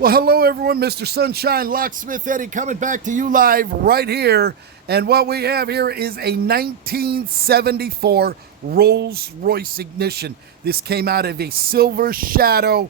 Well, hello everyone, Mr. Sunshine, Locksmith Eddy coming back to you live right here. And what we have here is a 1974 Rolls-Royce ignition. This came out of a silver shadow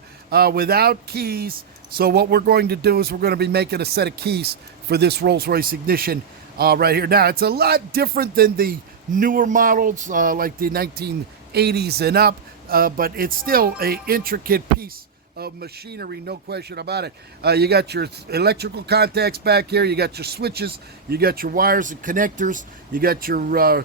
without keys. So what we're going to do is we're going to be making a set of keys for this Rolls-Royce ignition right here. Now, it's a lot different than the newer models like the 1980s and up, but it's still an intricate piece of machinery, no question about it. You got your electrical contacts back here, you got your switches, you got your wires and connectors, you got your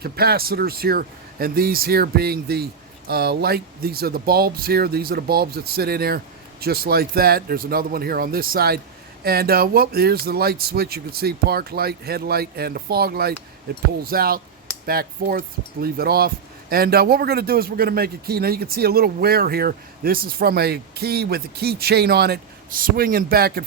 capacitors here, and these here being the light, these are the bulbs here, these are the bulbs that sit in there just like that. There's another one here on this side, and here's the light switch. You can see park light, headlight, and the fog light. It pulls out, back, forth, leave it off. And what we're going to do is we're going to make a key. Now you can see a little wear here. This is from a key with a key chain on it, swinging back and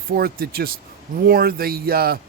forth that just wore the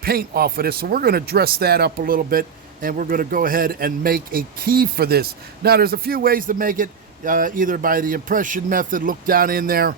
paint off of this. So we're going to dress that up a little bit, and we're going to go ahead and make a key for this. Now there's a few ways to make it, either by the impression method. Look down in there.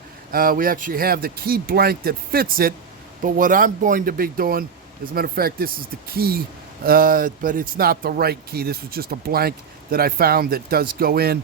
We actually have the key blank that fits it, but what I'm going to be doing, as a matter of fact, this is the key, but it's not the right key. This was just a blank that I found that does go in.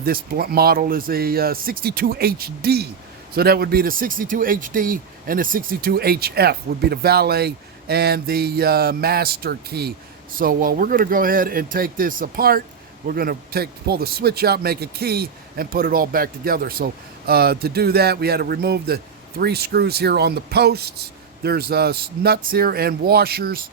This model is a 62HD. So that would be the 62HD, and the 62HF would be the valet and the master key. So we're going to go ahead and take this apart. We're going to pull the switch out, make a key, and put it all back together. So to do that, we had to remove the 3 screws here on the posts. There's nuts here and washers,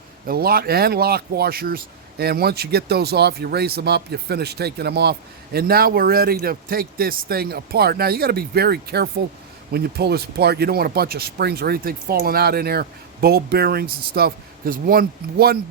lock washers, and once you get those off, you raise them up, you finish taking them off, and now we're ready to take this thing apart. Now you got to be very careful when you pull this apart. You don't want a bunch of springs or anything falling out in there, bulb bearings and stuff, because one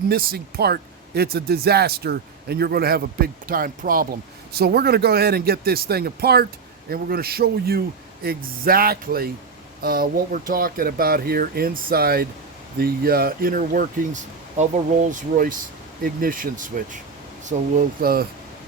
missing part, it's a disaster, and you're going to have a big time problem. So we're going to go ahead and get this thing apart, and we're going to show you exactly what we're talking about here inside the inner workings of a Rolls-Royce ignition switch. So we'll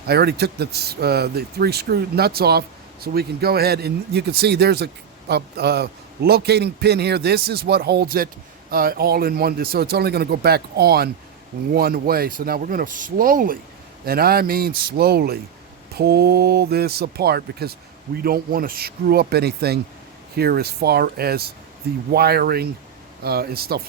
I already took the 3 screw nuts off, so we can go ahead, and you can see there's a locating pin here. This is what holds it all in one, so it's only going to go back on one way. So now we're going to slowly, and I mean slowly, pull this apart, because we don't want to screw up anything here as far as the wiring and stuff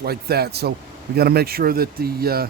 like that. So we got to make sure that the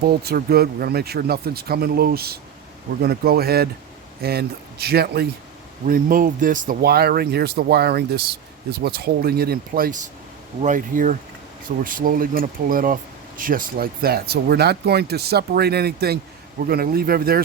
bolts are good. We're going to make sure nothing's coming loose. We're going to go ahead and gently remove this. The wiring, here's the wiring. This is what's holding it in place right here. So we're slowly going to pull that off just like that. So we're not going to separate anything. We're going to leave everything.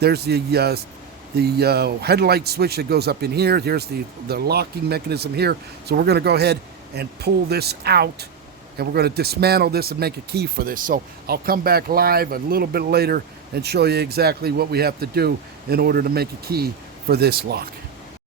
There's the headlight switch that goes up in here. Here's the locking mechanism here. So we're going to go ahead and pull this out, and we're going to dismantle this and make a key for this. So I'll come back live a little bit later and show you exactly what we have to do in order to make a key for this lock.